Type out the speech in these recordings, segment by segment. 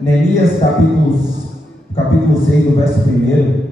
Neemias, capítulo 6, do verso 1,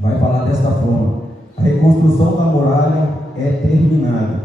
vai falar desta forma: a reconstrução da muralha é terminada.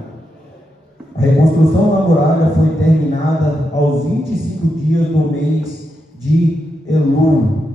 A reconstrução da muralha foi terminada aos 25 dias do mês de Elul,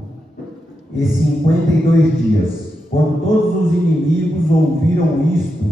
e 52 dias. Quando todos os inimigos ouviram isto,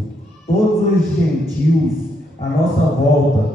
todos os gentios à nossa volta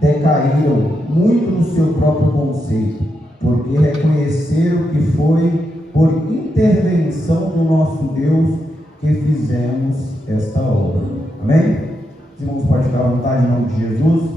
decaíram muito no seu próprio conceito, porque reconheceram que foi por intervenção do nosso Deus que fizemos esta obra. Amém? Os irmãos podem ficar à vontade em nome de Jesus.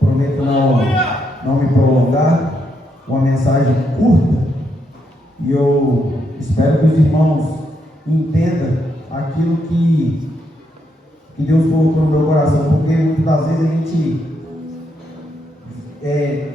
Prometo não me prolongar, uma mensagem curta, e eu espero que os irmãos entendam aquilo que Deus colocou no meu coração, porque muitas das vezes a gente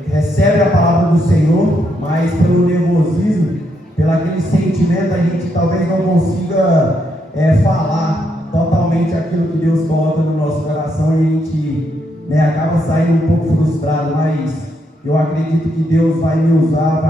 recebe a palavra do Senhor, mas pelo nervosismo, pelo aquele sentimento, a gente talvez não consiga falar totalmente aquilo que Deus coloca no nosso coração, e a gente acaba saindo um pouco frustrado. Mas eu acredito que Deus vai me usar,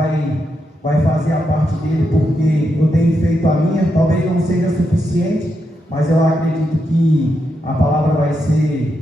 vai fazer a parte dele, porque eu tenho feito a minha. Talvez não seja suficiente, mas eu acredito que a palavra vai ser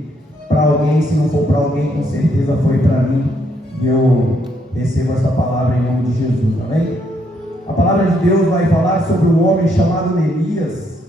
para alguém. Se não for para alguém, com certeza foi para mim, e eu recebo essa palavra em nome de Jesus. Amém? A palavra de Deus vai falar sobre um homem chamado Neemias,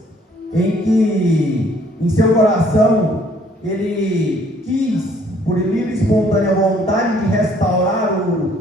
em que em seu coração ele quis, por livre e espontânea vontade, de restaurar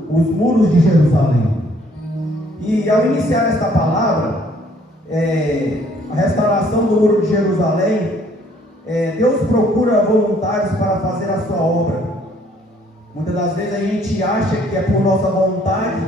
os muros de Jerusalém. E ao iniciar esta palavra, a restauração do muro de Jerusalém, Deus procura voluntários para fazer a sua obra. Muitas das vezes a gente acha que é por nossa vontade,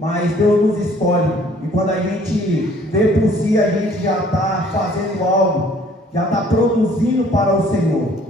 mas Deus nos escolhe, e quando a gente vê por si, a gente já está fazendo algo, já está produzindo para o Senhor.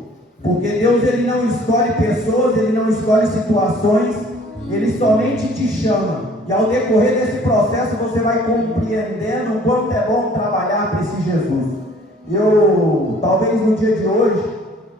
Porque Deus, ele não escolhe pessoas, ele não escolhe situações, ele somente te chama. E ao decorrer desse processo você vai compreendendo o quanto é bom trabalhar para esse Jesus. Talvez no dia de hoje,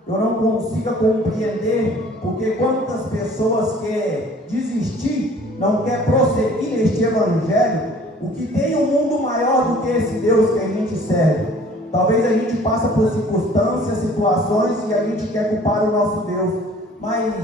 eu não consiga compreender porque quantas pessoas querem desistir, não quer prosseguir neste evangelho, o que tem um mundo maior do que esse Deus que a gente serve. Talvez a gente passe por circunstâncias, situações, e a gente quer culpar o nosso Deus. Mas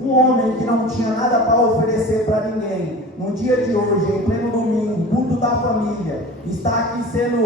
um homem que não tinha nada para oferecer para ninguém, no dia de hoje, em pleno domingo, culto da família, está aqui sendo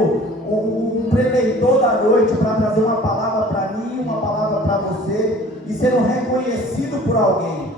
um preleitor da noite para trazer uma palavra para mim, uma palavra para você, e sendo reconhecido por alguém.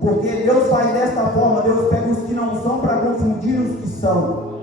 Porque Deus faz desta forma, Deus pega os que não são para confundir os que são.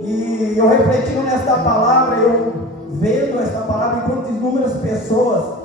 E eu refletindo nesta palavra, eu vendo esta palavra, enquanto inúmeras pessoas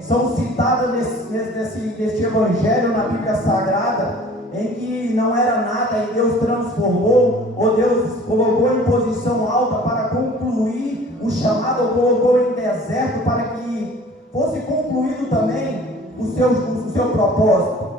são citadas neste evangelho, na Bíblia Sagrada, em que não era nada e Deus transformou, ou Deus colocou em posição alta para concluir o chamado, ou colocou em deserto para que fosse concluído também o seu propósito.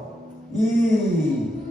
E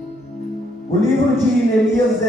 o livro de Neemias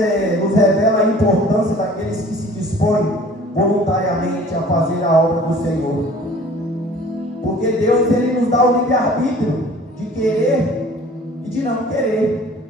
nos revela a importância daqueles que se dispõem voluntariamente a fazer a obra do Senhor. Porque Deus, ele nos dá o livre-arbítrio de querer e de não querer.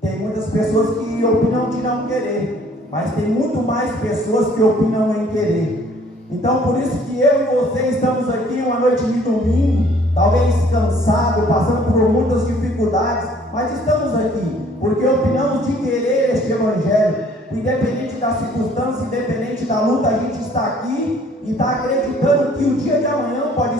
Tem muitas pessoas que opinam de não querer, mas tem muito mais pessoas que opinam em querer. Então, por isso que eu e você estamos aqui uma noite de domingo, talvez cansado, passando por muitas dificuldades, mas estamos aqui porque opinamos de querer este evangelho. Independente da circunstância, independente da luta, a gente está aqui e está acreditando que o dia de amanhã pode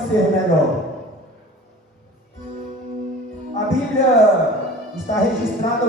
ser melhor. A Bíblia está registrada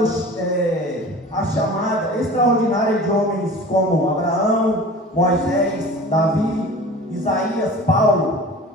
a chamada extraordinária de homens como Abraão, Moisés, Davi, Isaías, Paulo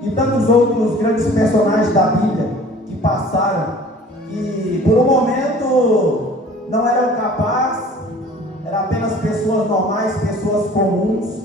e tantos outros grandes personagens da Bíblia que passaram e por um momento não eram capazes, eram apenas pessoas normais, pessoas comuns,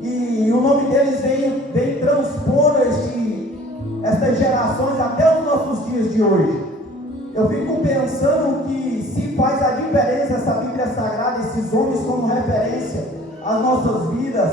e o nome deles vem transpor estas gerações até os nossos dias de hoje. Eu fico pensando que se faz a diferença essa Bíblia Sagrada, esses homens como referência às nossas vidas,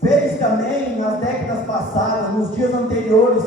fez também nas décadas passadas, nos dias anteriores,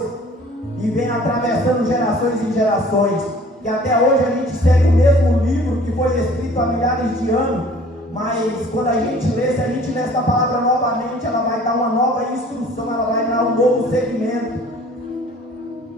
e vem atravessando gerações e gerações, e até hoje a gente segue o mesmo livro que foi escrito há milhares de anos, mas quando a gente lê, se a gente lê essa palavra novamente, ela vai dar uma nova instrução, ela vai dar um novo segmento,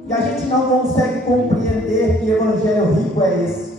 e a gente não consegue compreender que evangelho rico é esse.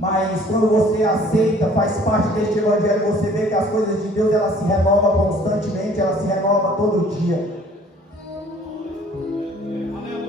Mas quando você aceita, faz parte deste evangelho, você vê que as coisas de Deus, elas se renovam constantemente, elas se renovam todo dia.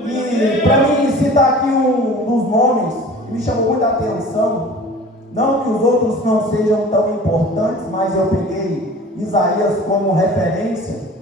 E para mim citar aqui um dos nomes que me chamou muita atenção, não que os outros não sejam tão importantes, mas eu peguei Isaías como referência.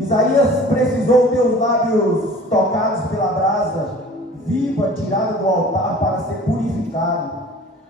Isaías precisou ter os lábios tocados pela brasa viva, tirada do altar para ser purificado.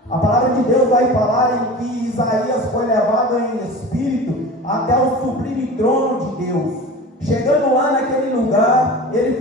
A palavra de Deus vai falar em que Isaías foi levado em espírito até o sublime trono de Deus. Chegando lá naquele lugar, ele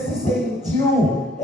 se sentiu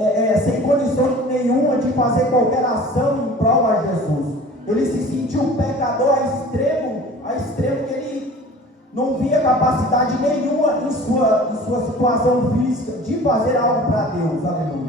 sem condições nenhuma de fazer qualquer ação em prol a Jesus. Ele se sentiu pecador a extremo que ele não via capacidade nenhuma em sua situação física de fazer algo para Deus. Aleluia.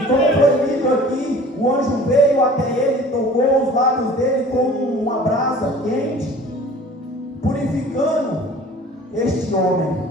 E como foi lido aqui, o anjo veio até ele, tocou os lábios dele com uma brasa quente, purificando este homem.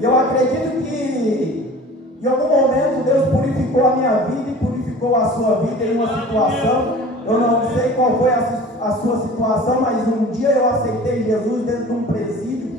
E eu acredito que em algum momento Deus purificou a minha vida e purificou a sua vida em uma situação. Eu não sei qual foi a sua situação, mas um dia eu aceitei Jesus dentro de um presídio,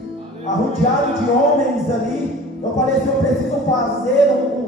arrodeado de homens ali. Eu falei assim, eu preciso fazer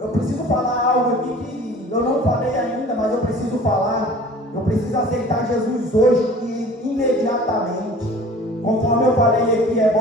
eu preciso falar algo aqui que eu não falei ainda, mas eu preciso falar. Eu preciso aceitar Jesus hoje e imediatamente. Conforme eu falei aqui, é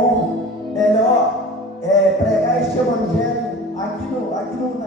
melhor pregar este evangelho aqui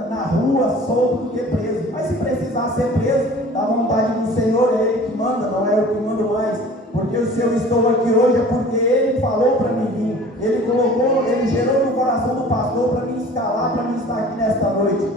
na rua, solto, do que preso. Mas se precisar ser preso, da vontade do Senhor, é Ele que manda, não é eu que mando mais. Porque se eu estou aqui hoje é porque Ele falou para mim vir. Ele gerou no coração do pastor para me escalar, para me estar aqui nesta noite.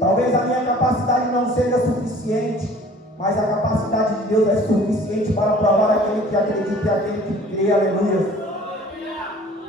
Talvez a minha capacidade não seja suficiente, mas a capacidade de Deus é suficiente para provar aquele que acredita e aquele que crê. Aleluia.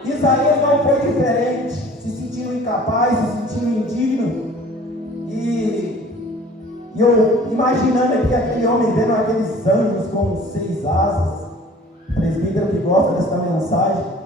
Isaías não foi diferente, se sentindo incapaz, se sentindo indigno. E eu imaginando aqui aquele homem vendo aqueles anjos com 6 asas. O presbítero que gosta dessa mensagem,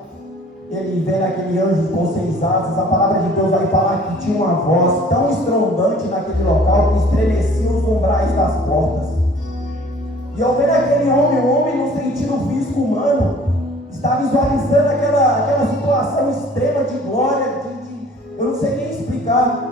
ele vendo aquele anjo com 6 asas, a palavra de Deus vai falar que tinha uma voz tão estrondante naquele local que estremecia os umbrais das portas. E ao ver aquele homem, o homem no sentido físico humano, está visualizando aquela situação extrema de glória, eu não sei nem explicar,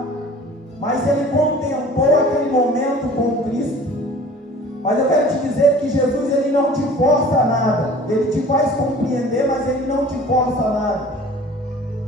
mas ele contemplou aquele momento com Cristo. Mas eu quero te dizer que Jesus, ele não te força a nada, ele te faz compreender, mas ele não te força a nada.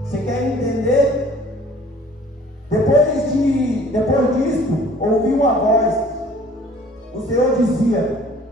Você quer entender? Depois disso, ouvi uma voz. O Senhor dizia: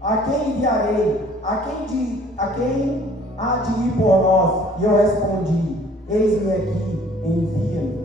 a quem enviarei? A quem há de ir por nós? E eu respondi: eis-me aqui, envia-me.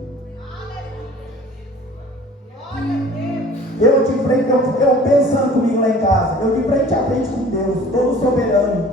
Eu pensando comigo lá em casa, eu de frente a frente com Deus, todo soberano,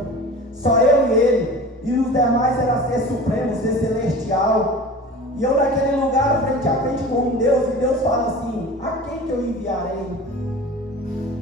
só eu e Ele, e os demais era ser supremo, ser celestial, e eu naquele lugar frente a frente com Deus, e Deus fala assim: a quem que eu enviarei?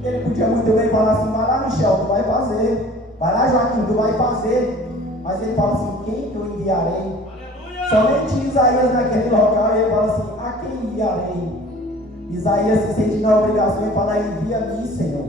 Ele podia muito bem falar assim: vai lá, Michel, tu vai fazer, vai lá, Joaquim, tu vai fazer, mas ele fala assim: quem que eu enviarei? Somente Isaías naquele local, e ele fala assim: a quem enviarei? Isaías se sente na obrigação de falar: envia-me, Senhor,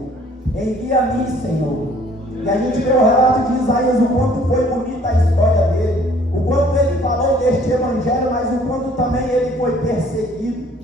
envia-me, Senhor. E a gente vê o relato de Isaías, o quanto foi bonita a história dele, o quanto ele falou deste evangelho, mas o quanto também ele foi perseguido.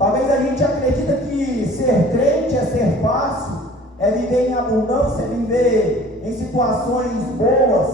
Talvez a gente acredita que ser crente é ser fácil, é viver em abundância, é viver em situações boas,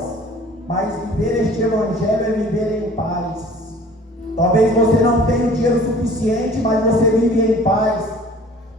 mas viver este evangelho é viver em paz. Talvez você não tenha o dinheiro suficiente, mas você vive em paz.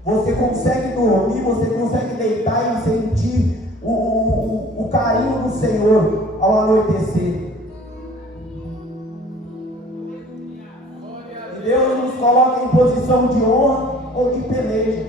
Você consegue dormir, você consegue deitar e sentir o carinho do Senhor ao anoitecer. E Deus nos coloca em posição de honra ou de peleja,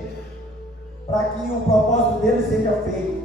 para que o propósito dele seja feito.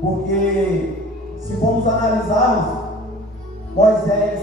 Porque se formos analisarmos, Moisés,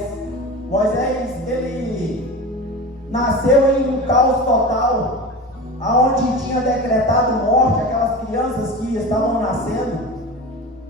ele nasceu em um caos total, aonde tinha decretado morte aquelas crianças que estavam nascendo.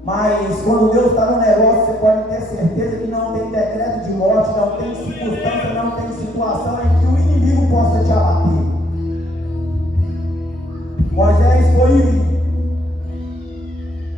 Mas quando Deus está no negócio, você pode ter certeza que não tem decreto de morte, não tem circunstância, não tem situação em que o inimigo possa te abater. Moisés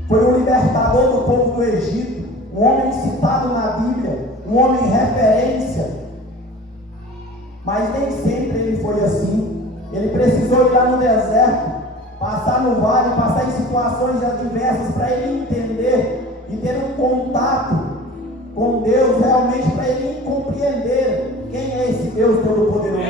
foi o libertador do povo do Egito, um homem citado na Bíblia, um homem referência. Mas nem sempre ele foi assim. Ele precisou ir lá no deserto, passar no vale, passar em situações adversas para ele entender e ter um contato com Deus realmente, para ele compreender quem é esse Deus Todo-Poderoso.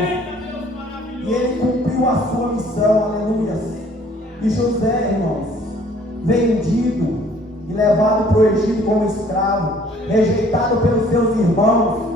E ele cumpriu a sua missão, aleluia. E José, irmãos, vendido e levado para o Egito como escravo, rejeitado pelos seus irmãos,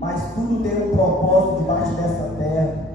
mas tudo tem um propósito debaixo dessa terra.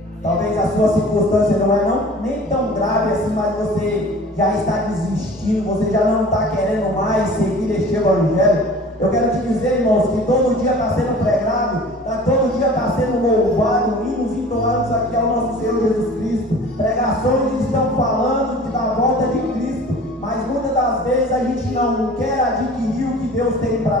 Talvez a sua circunstância não é nem tão grave assim, mas você já está desistindo, você já não está querendo mais seguir este evangelho. Eu quero te dizer, irmãos, que todo dia está sendo pregado, todo dia está sendo louvado, hinos entoados aqui ao nosso Senhor Jesus Cristo, pregações que estão falando da volta de Cristo, mas muitas das vezes a gente não quer adquirir o que Deus tem para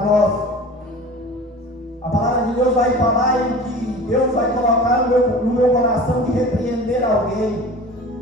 nós. A palavra de Deus vai falar em que Deus vai colocar no meu coração de repreender alguém.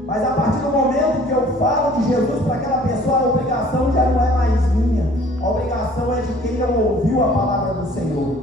Mas a partir do momento que eu falo de Jesus para aquela pessoa, a obrigação já não é mais minha. A obrigação é de quem não ouviu a palavra do Senhor.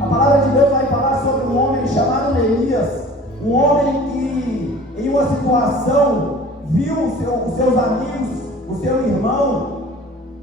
A palavra de Deus vai falar sobre um homem chamado Neemias. Um homem que, em uma situação, viu os seus amigos, o seu irmão,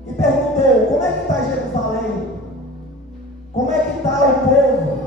e perguntou: como é que está Jerusalém? Como é que está o povo?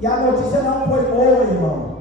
E a notícia não foi boa, irmão.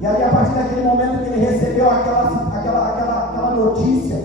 E aí, a partir daquele momento que ele recebeu aquela notícia,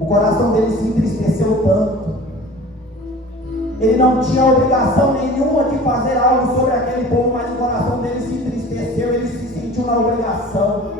o coração dele se entristeceu tanto. Ele não tinha obrigação nenhuma de fazer algo sobre aquele povo, mas o coração dele se entristeceu, ele se sentiu na obrigação.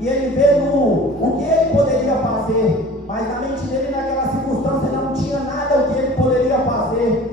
E ele vendo o que ele poderia fazer, mas na mente dele, naquela circunstância, não tinha nada o que ele poderia fazer.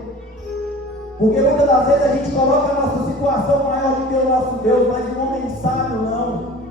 Porque muitas das vezes a gente coloca a nossa situação maior do que o nosso Deus, mas um homem sábio não.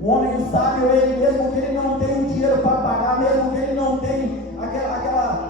Um homem sábio, ele, mesmo que ele não tenha o dinheiro para pagar, mesmo que ele não tenha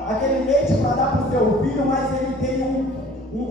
aquele leite para dar para o seu filho, mas ele tem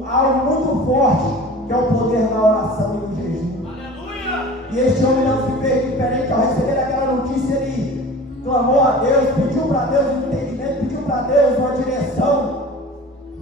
algo muito forte, que é o poder da oração e do jejum. Aleluia! E este homem não se fez diferente. Ao receber aquela notícia, ele clamou a Deus, pediu para Deus um entendimento, pediu para Deus uma direção.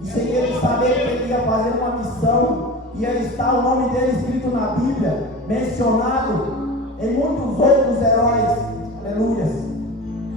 E sem ele saber que ele ia fazer uma missão, ia estar o nome dele escrito na Bíblia, mencionado em muitos outros heróis. Aleluia!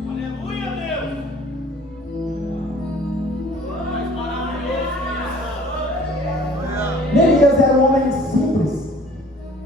Aleluia, Deus! Neemias era um homem simples,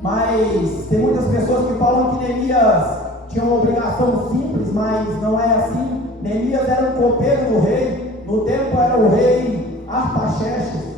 mas tem muitas pessoas que falam que Neemias tinha uma obrigação simples, mas não é assim. Neemias era um copeiro do rei. No tempo era o rei Artaxerxes,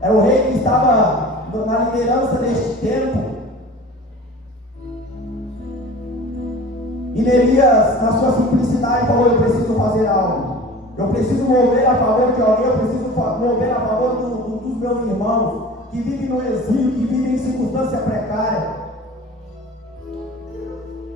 era o rei que estava na liderança deste tempo. E Neemias, na sua simplicidade, falou: eu preciso fazer algo, eu preciso mover a favor de alguém, eu preciso mover a favor dos meus irmãos que vivem no exílio, que vivem em circunstância precária.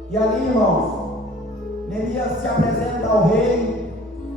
E ali, irmãos, Neemias se apresenta ao rei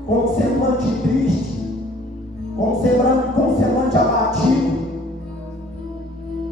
com um semblante triste, com um semblante abatido.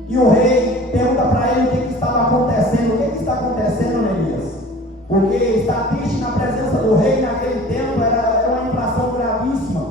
E o rei pergunta para ele o que estava acontecendo. O que está acontecendo, Neemias? Porque estar triste na presença do rei naquele tempo era uma infração gravíssima.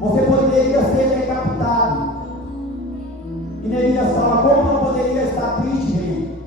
Você poderia ser decapitado. E Neemias fala: como não poderia estar triste, rei?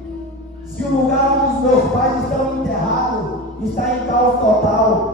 Se o lugar onde os meus pais estão enterrados está em caos total.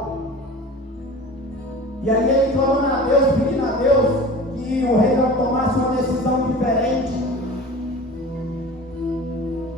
E aí ele clamando a Deus, pedindo a Deus que o rei não tomasse uma decisão diferente.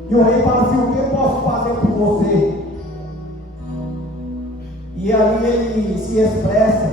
E o rei fala assim: o que eu posso fazer por você? E ali ele se expressa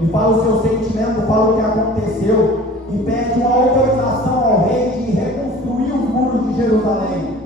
e fala o seu sentimento, fala o que aconteceu e pede uma autorização ao rei de reconstruir os muros de Jerusalém.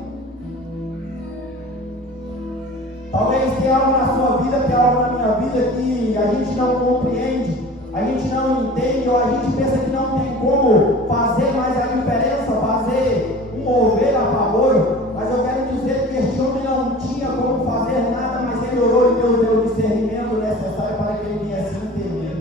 algo na sua vida, tem algo na minha vida que a gente não compreende, a gente não entende, ou a gente pensa que não tem como fazer mais a diferença, fazer um mover a favor, mas eu quero dizer que este homem não tinha como fazer nada, mas ele orou e Deus deu o discernimento necessário para que ele viesse entender.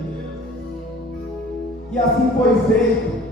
E assim foi feito.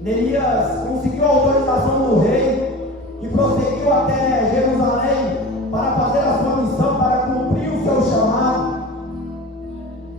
Neemias conseguiu a autorização do rei e prosseguiu até Jerusalém para fazer a sua missão, para cumprir o seu chamado.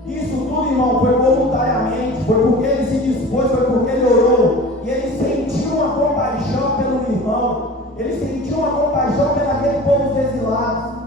Isso tudo, irmão, foi voluntariamente, foi porque ele se dispôs, foi porque ele orou, e ele sentiu uma compaixão pelo irmão, ele sentiu uma compaixão pelo aquele povo exilados.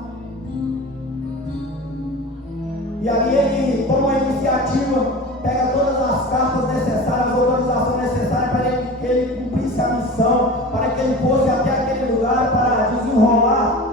E aí ele toma a iniciativa, pega todas as cartas necessárias, as autorizações necessárias para que ele cumprisse a missão, para que ele fosse até aquele lugar para desenrolar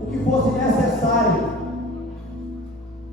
o que fosse necessário.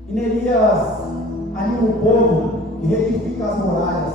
E Neemias anima o povo e retifica as muralhas.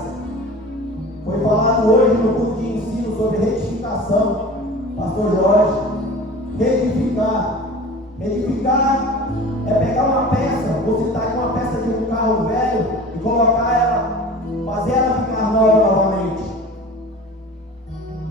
Foi falado hoje no curso de ensino sobre retificação, pastor Jorge. Retificar é pegar uma peça, você está com uma peça de um carro velho e colocar ela, fazer ela ficar nova novamente.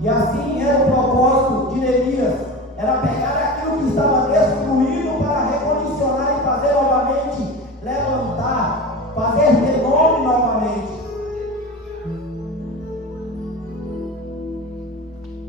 E assim era o propósito de Neemias, era pegar aquilo que estava destruído para recondicionar e fazer novamente, levantar, fazer de nome novamente.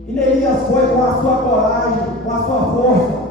E Neemias foi com a sua coragem, com a sua força,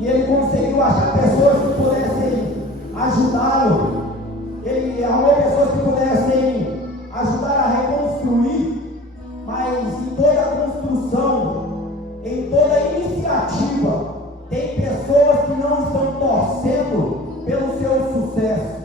e ele conseguiu achar pessoas que pudessem ajudá-lo. Ele arrumou pessoas que pudessem ajudar a reconstruir, mas em toda a construção, em toda iniciativa, tem pessoas que não estão torcendo pelo seu sucesso,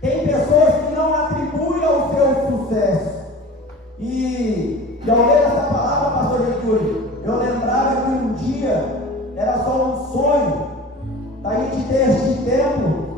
tem pessoas que não atribuem ao seu sucesso. E ao ler essa palavra, pastor Getúlio, eu lembrava que um dia era só um sonho da gente ter este tempo.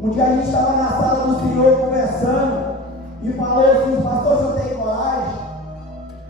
Um dia a gente estava na sala do Senhor conversando e falou assim: pastor, o senhor tem coragem?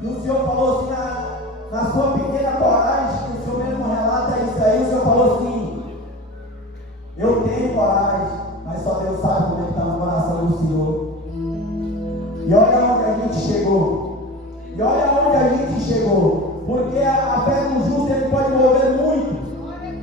E o Senhor falou assim, na sua pequena coragem, que o Senhor mesmo relata isso aí, o Senhor falou assim: eu tenho coragem, mas só Deus sabe como é que está no coração do Senhor. E olha onde a gente chegou. E olha onde a gente chegou. Porque a fé do justo, ele pode mover muito.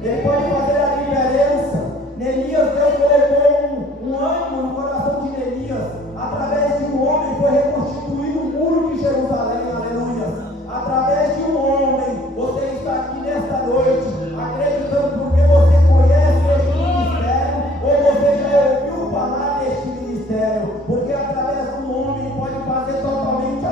Ele pode fazer a diferença. Neemias, Deus colocou um ânimo no coração de Neemias. Através de um homem foi reconstituído o muro de Jerusalém. Aleluia. Através de um homem, você está aqui nesta noite, acreditando porque você conhece este ministério, ou você já ouviu falar deste ministério. Porque através de um homem pode fazer totalmente a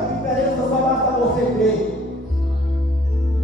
diferença, só basta você crer.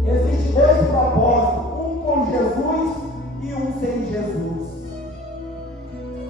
Existem dois propósitos, um com Jesus e um sem Jesus.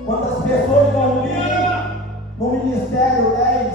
Quantas pessoas vão vir no ministério 10,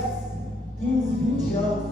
15, 20 anos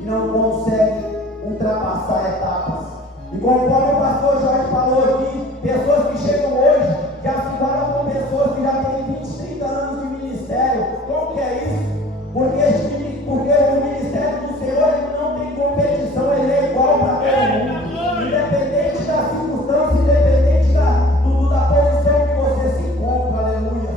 e não conseguem ultrapassar etapas? E conforme o pastor Jorge falou aqui, pessoas que chegam hoje já se falam com pessoas que já têm 20, 30 anos de ministério. Como que é isso? Porque o ministério do Senhor, ele não tem competição, ele é igual para todo mundo. Independente da circunstância, independente da posição que você se encontra, aleluia.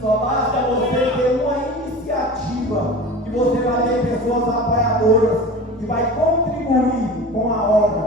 Só basta você ter uma iniciativa, que você vai ter pessoas apoiadoras, que vai contribuir com a obra.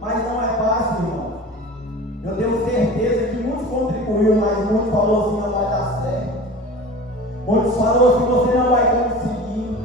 Mas não é fácil, irmão. Eu tenho certeza que muitos contribuíram, mas muitos falaram assim: não vai dar certo. Muitos falaram assim: você não vai conseguir.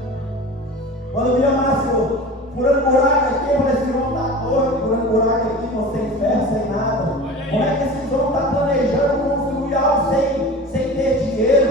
Quando via Márcio furando buraco aqui, eu falei: esse irmão está doido, furando buraco aqui, não sem ferro, sem nada. Como é que esse irmão está planejando construir algo sem ter dinheiro?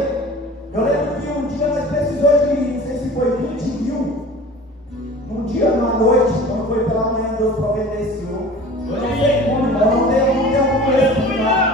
Eu lembro que um dia nós precisamos de, não sei se foi 20 mil, um dia, uma noite, quando foi pela manhã, Deus providenciou. Eu não sei como, irmão, não tenho como explicar.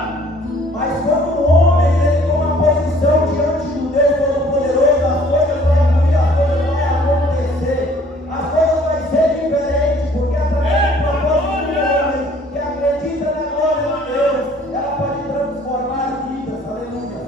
Mas quando um homem, ele toma posição diante do Deus Todo-Poderoso, as coisas vão fluir, as coisas vão acontecer, as coisas vão ser diferentes, porque através do propósito do homem que acredita na glória de Deus, ela pode transformar vidas, aleluia.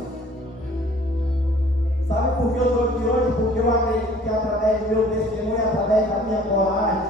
Sabe por que eu estou aqui hoje? Porque eu acredito que através do meu testemunho, através da minha coragem,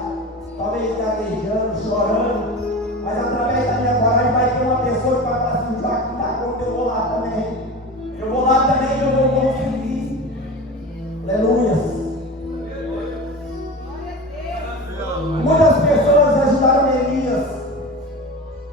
talvez gaguejando, chorando, mas Muitas pessoas ajudaram Neemias,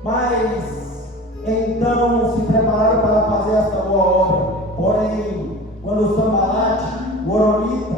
mas então se prepararam para fazer essa boa obra. Porém, quando Sanbalate, o Horonita,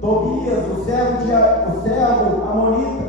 Tobias, o servo amonita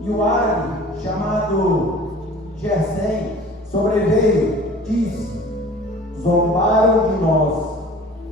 e o árabe chamado Gesem sobreveio, disse: zombaram de nós,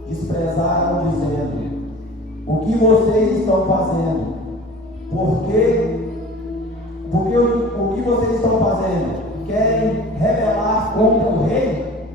desprezaram, dizendo: o que vocês estão fazendo? Porque o que vocês estão fazendo? Querem rebelar contra o rei?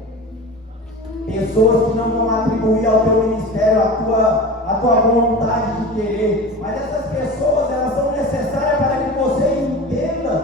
Pessoas que não vão atribuir ao teu ministério a tua vontade de querer, mas essas pessoas, elas são necessárias para que você entenda,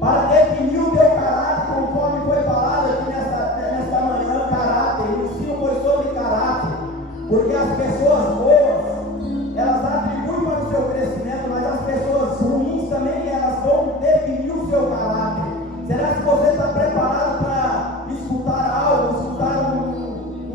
para definir o teu caráter, conforme foi falado aqui nesta manhã. Caráter, o ensino foi sobre caráter, porque as pessoas boas, elas atribuem para o seu crescimento, mas as pessoas ruins também, elas vão definir o seu caráter. Será que você está preparado para escutar algo, escutar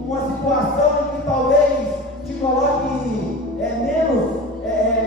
uma situação em que talvez te coloque menos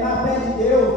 na fé de Deus?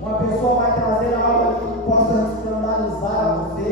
Uma pessoa vai trazer algo que possa escandalizar você.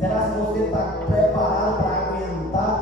Será que você está preparado para aguentar?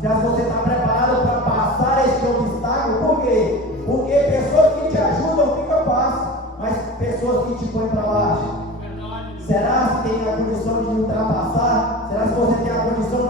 Será que você está preparado para passar esse obstáculo? Por quê? Porque pessoas que te ajudam ficam fácil, mas pessoas que te põem para baixo. Será que tem a condição de ultrapassar? Será que você tem a condição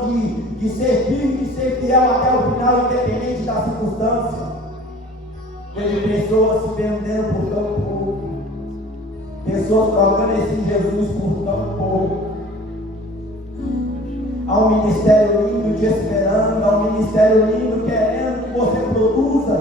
de ser firme, de ser fiel até o final, independente da circunstância? Vejo pessoas se vendendo por tão pouco, pessoas trocando esse Jesus por tão pouco. Há um ministério lindo te esperando, há um ministério lindo querendo que você produza,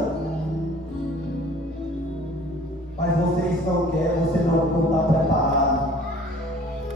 mas vocês não querem, você não está preparado.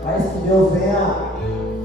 Mas que Deus venha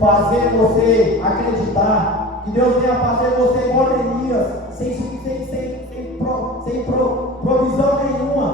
fazer você acreditar, que Deus venha fazer você igual Neemias, sem provisão nenhuma.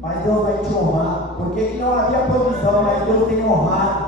Mas Deus vai te honrar, porque que não havia provisão, mas Deus tem honrado.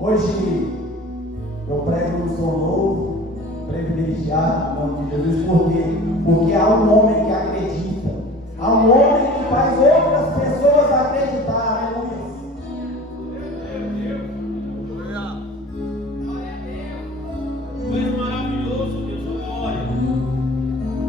Hoje eu prego um som novo, privilegiado, em nome de Jesus. Por quê? Porque há um homem que acredita, há um homem que faz outras pessoas acreditar. Aleluia. Maravilhoso, Deus, glória.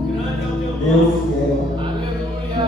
Grande é o teu nome. Deus quer. Aleluia.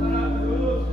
Maravilhoso.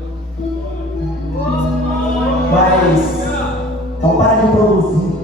Mas não pare de produzir,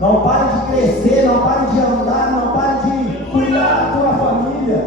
não pare de crescer, não pare de andar, não pare de cuidar da tua família.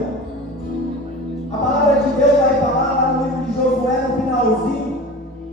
A palavra de Deus vai falar lá no livro de Josué, no finalzinho,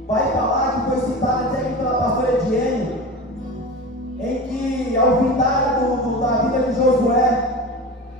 vai falar, que foi citado até aqui pela pastora Ediene, em que ao final da vida de Josué,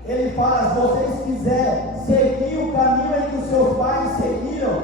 ele fala: se vocês quiserem seguir o caminho em que os seus pais seguiram,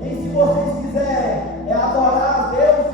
se vocês quiserem adorar a Deus,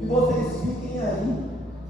que vocês fiquem aí,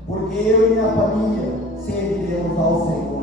porque eu e minha família serviremos ao Senhor.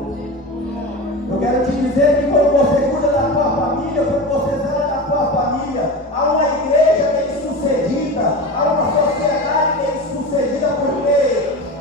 Eu quero te dizer que quando você cuida da tua família, quando você zela da tua família, há uma igreja bem-sucedida, há uma sociedade bem-sucedida, porque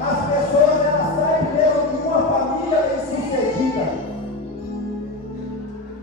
as pessoas, elas saem primeiro de uma família bem-sucedida.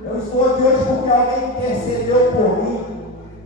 Eu estou aqui hoje porque alguém intercedeu por mim,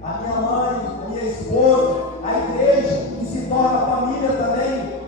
a minha mãe, a minha esposa, a igreja, que se torna família também,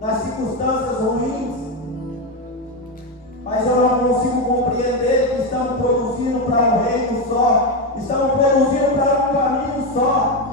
nas circunstâncias ruins. Mas eu não consigo compreender que estamos produzindo para um reino só, estamos produzindo para um caminho só,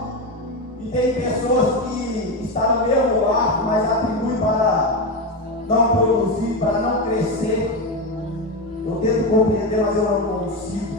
e tem pessoas que estão no mesmo barco, mas atribuem para não produzir, para não crescer. Eu tento compreender, mas eu não consigo.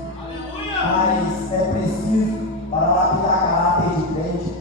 Mas é preciso para lapidar caráter de crente,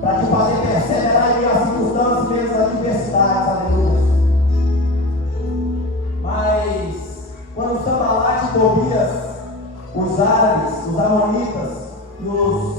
para te fazer perseverar em meio às circunstâncias, em meio às adversidades. Aleluia. Mas quando Sanbalate e Tobias, os árabes, os amonitas e os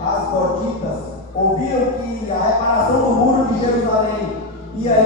asdoditas, ouviram que a reparação do muro de Jerusalém ia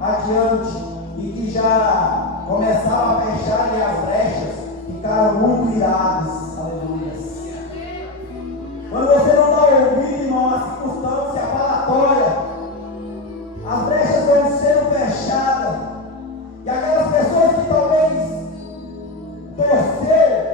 adiante e que já começava a fechar as brechas, ficaram muito irados. Aleluia. Quando você não dá ouvido, irmão, a circunstância falatória, as brechas vão sendo fechadas, e aquelas pessoas que talvez torceram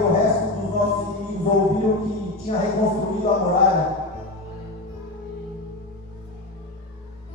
e o resto dos nossos inimigos ouviram que tinha reconstruído a muralha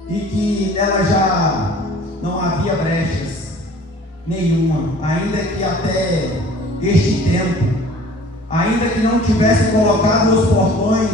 e que nela já não havia brechas nenhuma, ainda que até este tempo, ainda que não tivesse colocado os portões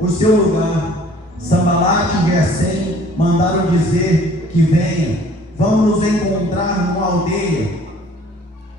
no seu lugar, Sanbalate e Gesem mandaram dizer que venha, vamos nos encontrar numa aldeia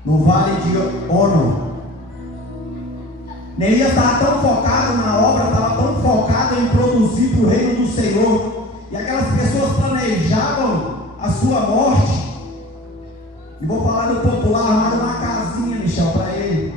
no vale de Ono. Neemias estava tão focado na obra, estava tão focado em produzir para o reino do Senhor, e aquelas pessoas planejavam a sua morte. E vou falar no popular, armaram uma casinha, Michel, para ele.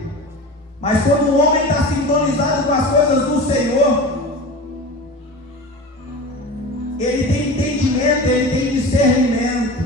Mas quando o homem está sintonizado com as coisas do Senhor, ele tem entendimento, ele tem discernimento.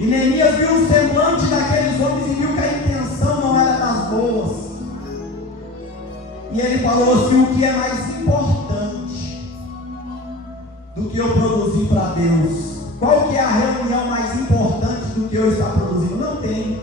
E Neemias viu o semblante daqueles homens e viu que a intenção não era das boas. E ele falou assim: o que é mais importante do que eu produzir para Deus? Qual que é a reunião mais importante do que eu estar produzindo? Não tem.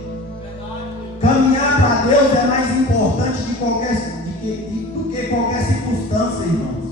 Caminhar para Deus é mais importante do que qualquer circunstância, irmãos.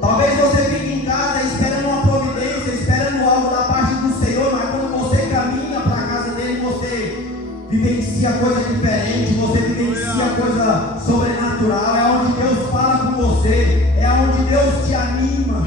Talvez você fique em casa esperando uma providência, esperando algo da parte do Senhor, mas quando você caminha para a casa dele, você vivencia coisa diferente, você vivencia coisa sobrenatural. É onde Deus fala com você, é onde Deus te anima.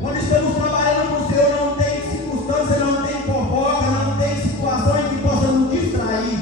Quando estamos trabalhando com o Senhor, não tem circunstância, não tem fofoca, não tem situações que possam nos distrair.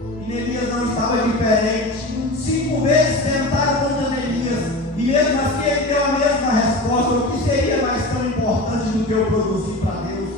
E Neemias não estava diferente. 5 vezes tentaram contra Neemias, e mesmo assim ele deu a mesma resposta: o que seria mais tão importante do que eu produzir para Deus?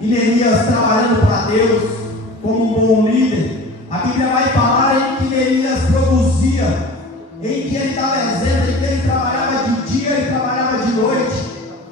E Neemias trabalhando para Deus como um bom líder, a Bíblia vai falar em que Neemias produzia, em que ele dava exemplo, em que ele trabalhava de dia e trabalhava de noite,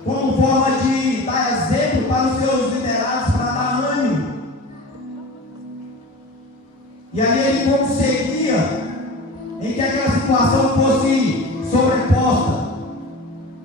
como forma de dar exemplo para os seus liderados, para dar ânimo. E ali ele conseguia, em que aquela situação fosse sobreposta,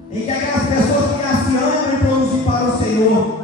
em que aquelas pessoas criassem ânimo em produzir para o Senhor.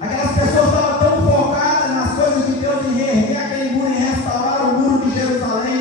Aquelas pessoas estavam tão focadas nas coisas de Deus, em reerguer aquele muro, em restaurar o muro de Jerusalém,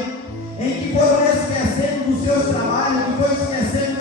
em que foram esquecendo dos seus trabalhos, que foram esquecendo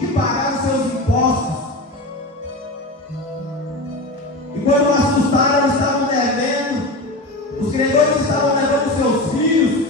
de pagar os seus impostos. E quando assustaram, estavam devendo, os credores estavam levando seus filhos,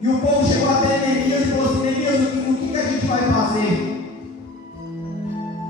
e o povo chegou até Neemias e falou assim: Neemias, o que a gente vai fazer?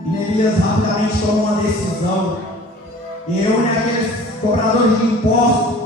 E Neemias rapidamente toma uma decisão e reúne aqueles cobradores de impostos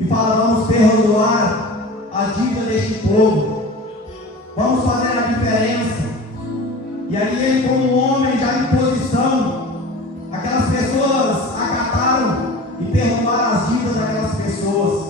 e fala: vamos perdoar a dívida deste povo, vamos fazer a diferença. E ali ele, como um homem já em posição, aquelas pessoas acataram e perdoaram as dívidas daquelas pessoas.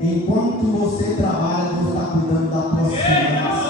Enquanto você trabalha, Deus está cuidando da tua segurança.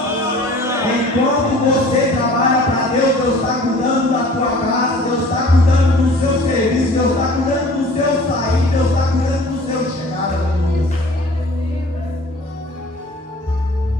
Enquanto você trabalha para Deus, Deus está cuidando da tua casa, Deus está cuidando do seu serviço, Deus está cuidando do seu sair, Deus está cuidando do seu chegar.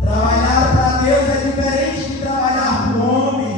Trabalhar para Deus é diferente de trabalhar para o homem.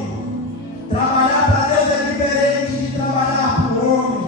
Trabalhar para Deus é diferente de trabalhar para o homem.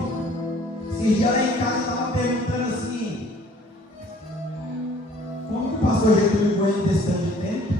Esse dia lá em casa eu estava perguntando assim: como que o pastor Getúlio Bueno desse tanto de tempo?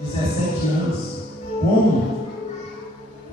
17 anos. Como?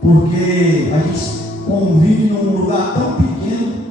Porque a gente convive num lugar tão pequeno,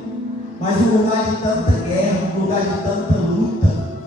mas um lugar de tanta guerra, um lugar de tanta luta.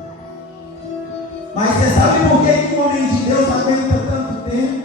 Mas você sabe por que o homem de Deus aguenta tanto tempo?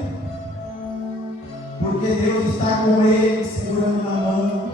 Porque Deus está com ele, segurando na mão.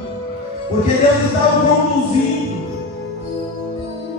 Porque Deus está o conduzindo.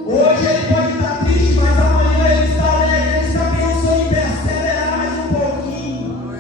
Hoje ele pode estar triste, mas amanhã ele está alegre. Ele está pensando em perseverar mais um pouquinho.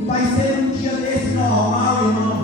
E vai ser um dia desse normal, irmão.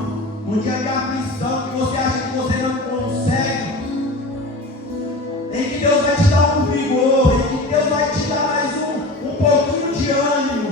Um dia de aflição que você acha que você não consegue. Em que Deus vai te dar um vigor, em que Deus vai te dar mais um pouquinho de ânimo.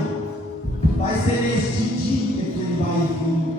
Vai ser neste dia que ele vai vir.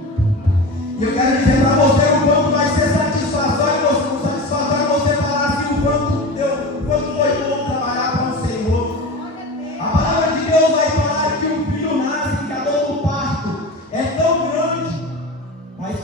E eu quero dizer para você o quanto vai ser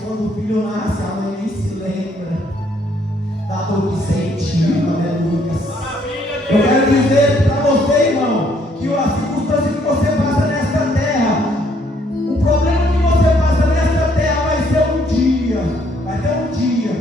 quando o filho nasce, a mãe nem se lembra da dor que sentiu, aleluia. Eu quero dizer para você, irmão, que a circunstância que você passa nesta terra, o problema que você passa nesta terra vai ter um dia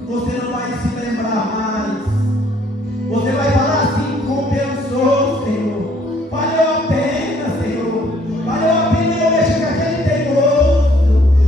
que você não vai se lembrar mais. Você vai falar assim: compensou, Senhor, valeu a pena, Senhor, valeu a pena eu mexer com aquele teimoso,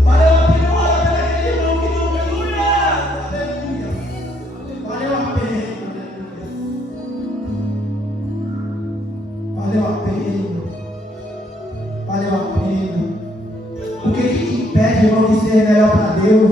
valeu a pena eu orar pelo aquele irmão que não me nada, aleluia, valeu a pena, valeu a pena, valeu a pena. O que te impede, irmão, de ser melhor para Deus?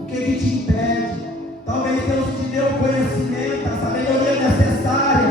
O que te impede? Talvez Deus te deu conhecimento, a sabedoria necessária.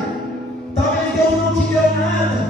Talvez Deus não te deu nada.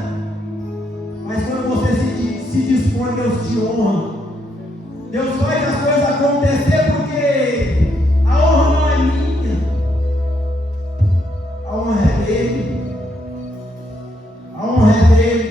Mas quando você se dispõe, Deus te honra. Deus faz as coisas acontecer porque a honra não é minha. A honra é dele. A honra é dele.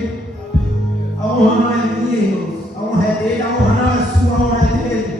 A honra não é minha, irmãos. A honra é dele. A honra não é sua, a honra é dele.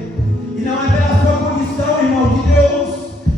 E não é pela sua condição, irmão, que Deus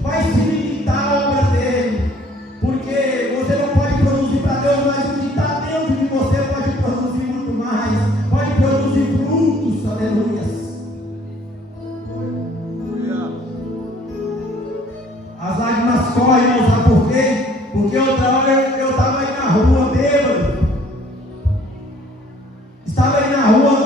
vai se limitar à obra dele, porque você não pode produzir para Deus, mas o que está dentro de você pode produzir muito mais, pode produzir frutos, aleluia. As lágrimas correm, irmão, sabe por quê? Porque outra hora eu estava aí na rua, bêbado, estava aí na rua,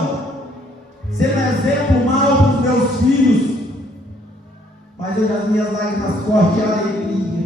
sendo exemplo mal para os meus filhos. Mas hoje as minhas lágrimas correm de alegria,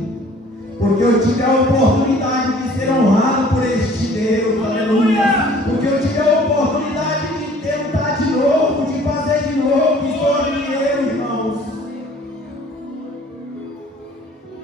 porque eu tive a oportunidade de ser honrado por este Deus, aleluia. Porque eu tive a oportunidade de tentar de novo, de fazer de novo. Estou aqui eu, irmãos.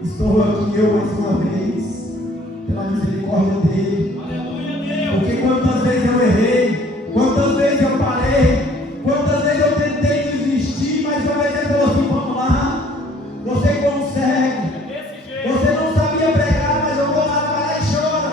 Estou aqui eu mais uma vez, pela misericórdia dele. Porque quantas vezes eu errei, quantas vezes eu parei, quantas vezes eu tentei desistir, mas uma vez ele falou assim: vamos lá. Você consegue. Você não sabia pregar, mas eu vou lá, vai lá e chora.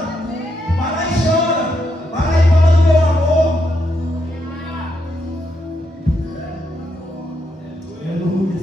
Vai lá e chora. Vai lá e fala do meu amor. Aleluia.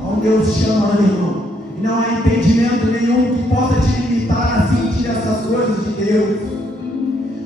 Há um Deus chamando, irmão. E não há impedimento nenhum que possa te limitar a sentir essas coisas de Deus.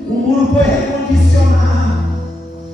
O muro foi recondicionado.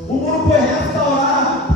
O muro foi restaurado.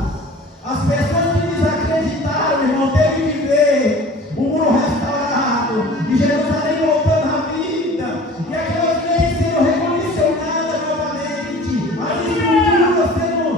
As pessoas que desacreditaram, irmão, teve que ver o muro restaurado e Jerusalém voltando à vida, e aquelas leis sendo recondicionadas novamente, a estrutura sendo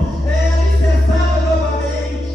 alicerçada novamente.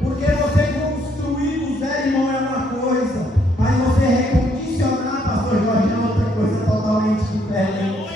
Porque você construir do zero, irmão, é uma coisa, mas você recondicionar, pastor Jorge, é outra coisa totalmente diferente.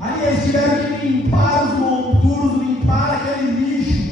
Ali eles tiveram que limpar os monturos, limpar aquele lixo,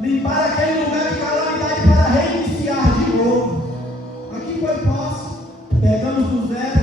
limpar aquele lugar de calamidade para reiniciar de novo. Aqui foi fácil, pegamos do zero,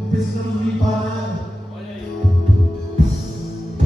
não precisamos limpar nada.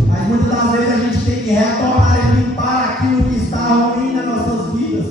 Mas muitas das vezes a gente tem que retornar e limpar aquilo que está ruim nas nossas vidas.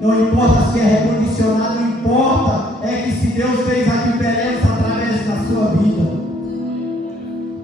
Não importa se é recondicionado, não importa, é que se Deus fez a diferença através da sua vida.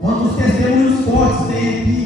Quantos testemunhos fortes tem aqui?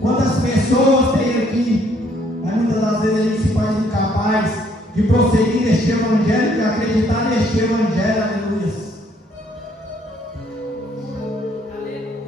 Quantas pessoas tem aqui? Mas muitas das vezes a gente se faz incapaz de prosseguir neste evangelho, de acreditar neste evangelho, aleluia.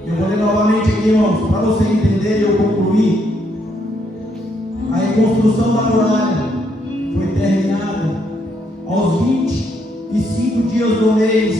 Eu vou ler novamente aqui, irmãos, para você entender e eu concluir. A reconstrução da muralha foi terminada aos 25 dias do mês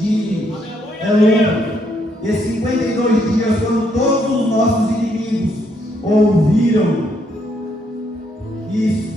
de Elul. E 52 dias, quando todos os nossos inimigos ouviram isso,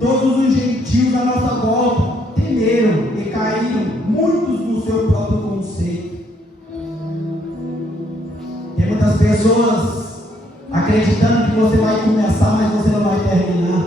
todos os gentios à nossa volta temeram e caíram, muitos no seu próprio conceito. Tem muitas pessoas acreditando que você vai começar, mas você não vai terminar.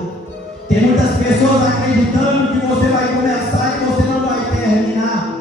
Tem muitas pessoas acreditando que você vai começar e você não vai terminar.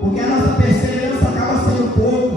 Porque a nossa perseverança acaba sendo pouca.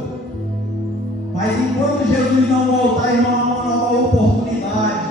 Mas enquanto Jesus não voltar, irmão, há uma nova oportunidade,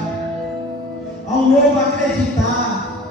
há um novo acreditar.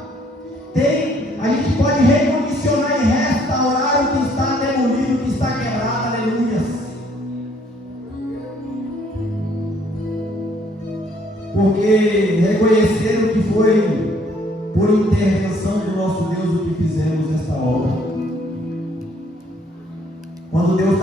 A gente pode recondicionar e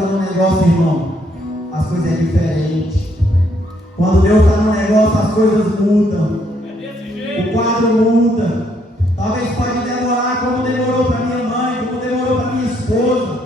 está no negócio, irmão, as coisas é diferente. Quando Deus está no negócio, as coisas mudam. O quadro muda. Talvez pode demorar como demorou para minha mãe, como demorou para minha esposa.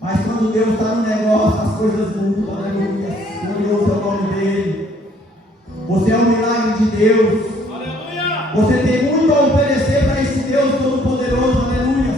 Mas quando Deus está no negócio, as coisas mudam. Aleluia. Glorioso é o nome dele. Você é um milagre de Deus. Aleluia. Você tem muito a oferecer para esse Deus Todo-Poderoso. Aleluia.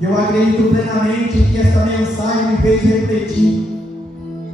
Eu acredito plenamente que essa mensagem me fez refletir.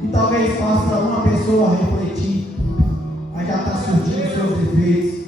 E talvez faça para uma pessoa refletir. Mas já está surtindo seus efeitos.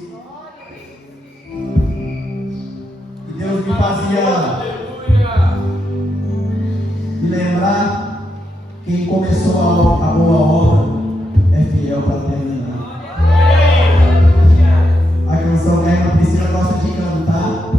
E Deus me fazia me lembrar: quem começou a boa obra é fiel para terminar. A canção Guerra Priscila gosta de cantar,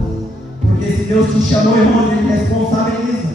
porque se Deus te chamou, irmão, Ele responsabiliza.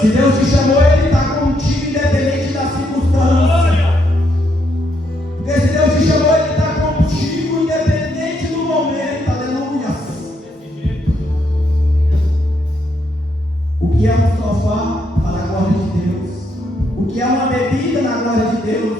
Se Deus te chamou, Ele está contigo, independente da circunstância. Porque se Deus te chamou, Ele está contigo, independente do momento. Aleluia. O que é um sofá para a glória de Deus? O que é uma bebida na glória de Deus?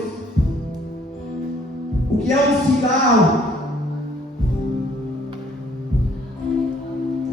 O que é um cigarro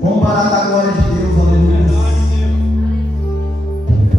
comparado à glória de Deus? Aleluia.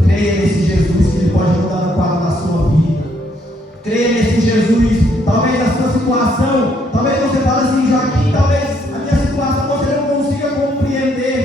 Creia nesse Jesus que Ele pode mudar o quadro da sua vida. Creia nesse Jesus. Talvez a sua situação, talvez você fale assim: Joaquim, talvez a minha situação você não consiga compreender.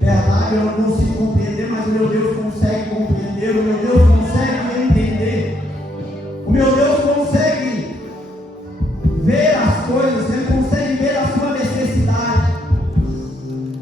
Verdade, eu não consigo compreender, mas o meu Deus consegue compreender. O meu Deus consegue entender. O meu Deus consegue ver as coisas. Ele consegue ver a sua necessidade.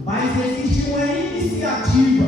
Mas existe uma iniciativa.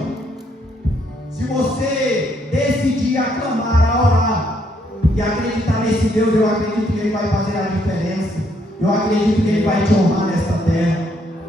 Se você decidir aclamar, a orar e acreditar nesse Deus, eu acredito que Ele vai fazer a diferença. Eu acredito que Ele vai te honrar nesta terra.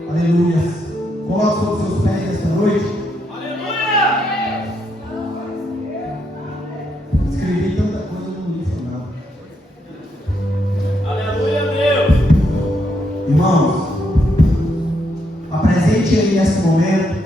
Aleluia. Coloque sobre os seus pés nesta noite. Aleluia. Escrevi tanta coisa no livro, nada. Aleluia, Deus. Irmãos, apresente aí nesse momento.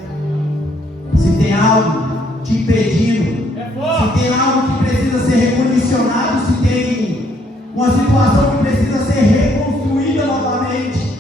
Se tem algo te impedindo, se tem algo que precisa ser recondicionado, se tem uma situação que precisa ser reconstruída novamente,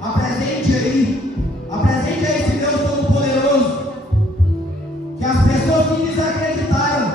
apresente aí esse Deus Todo-Poderoso. Que as pessoas que desacreditaram,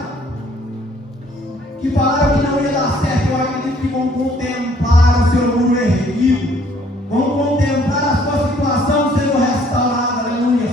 que falaram que não ia dar certo, eu acredito que vão contemplar o seu muro erguido, vão contemplar a sua situação sendo restaurada. Aleluia.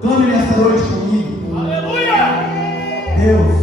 Clame nessa noite comigo. Aleluia. Deus,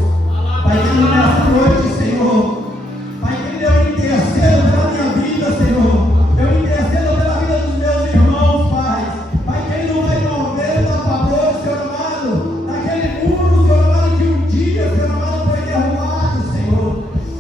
Pai querido, nessa noite, Senhor, Pai querido, eu intercedo pela minha vida, Senhor. Eu intercedo pela vida dos meus irmãos, Pai. Pai querido, vai movendo a favor, Senhor amado, naquele muro, Senhor amado, que um dia, Senhor amado, foi derrubado, Senhor.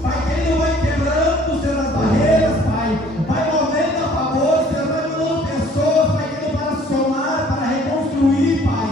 Pai querido, vai quebrando, Senhor, as barreiras, Pai. Vai movendo a favor, Senhor, vai mandando pessoas, Pai querido, para somar, para reconstruir, Pai.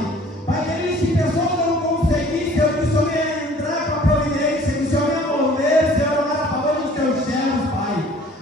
Pai querido, se pessoas não conseguissem, Senhor, que o Senhor ia entrar com a providência, que o Senhor ia mover, Senhor amado, a favor dos teus servos, Pai.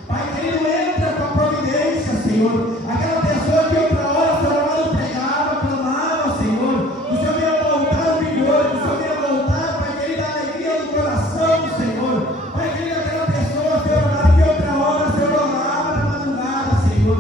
Pai querido, entra com a providência, Senhor. Aquela pessoa que outra hora, Senhor amado, pregava, clamava, Senhor, o Senhor ia voltar o vigor, o Senhor ia voltar, Pai querido, a alegria do coração, Senhor. Pai querido, aquela pessoa, Senhor amado, que outra hora, Senhor, orava na madrugada, Senhor.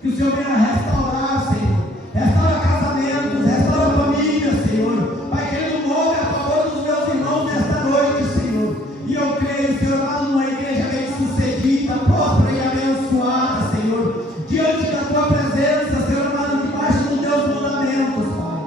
Que o Senhor venha restaurar, Senhor. Restaura casamentos, restaura famílias, Senhor. Pai querido, move a favor dos meus irmãos nesta noite, Senhor. E eu creio, Senhor amado, numa igreja bem-sucedida, próspera e abençoada, Senhor. Diante da tua presença, Senhor amado, debaixo dos teus mandamentos, Pai.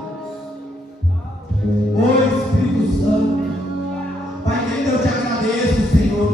Ô Espírito Santo, Pai querido, eu te agradeço, Senhor.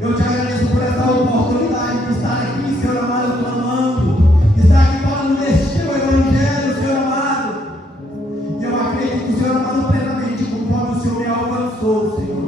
Eu te agradeço por essa oportunidade de estar aqui, Senhor amado, clamando, de estar aqui falando deste teu evangelho, Senhor amado. E eu acredito, Senhor amado, plenamente, conforme o Senhor me alcançou, Senhor.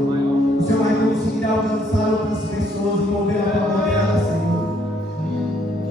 O Senhor vai conseguir alcançar outras pessoas e mover a tua dela, Senhor.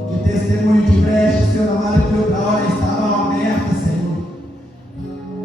Que testemunho de brecha, Senhor amado, que outra hora estavam abertas, Senhor,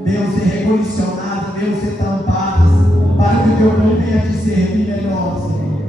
venham ser recondicionadas, venham ser tampadas, para que o teu povo venha te servir melhor, Senhor.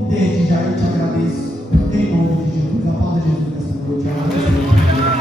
E desde já eu te agradeço, em nome de Jesus. A palavra de Jesus. continuar.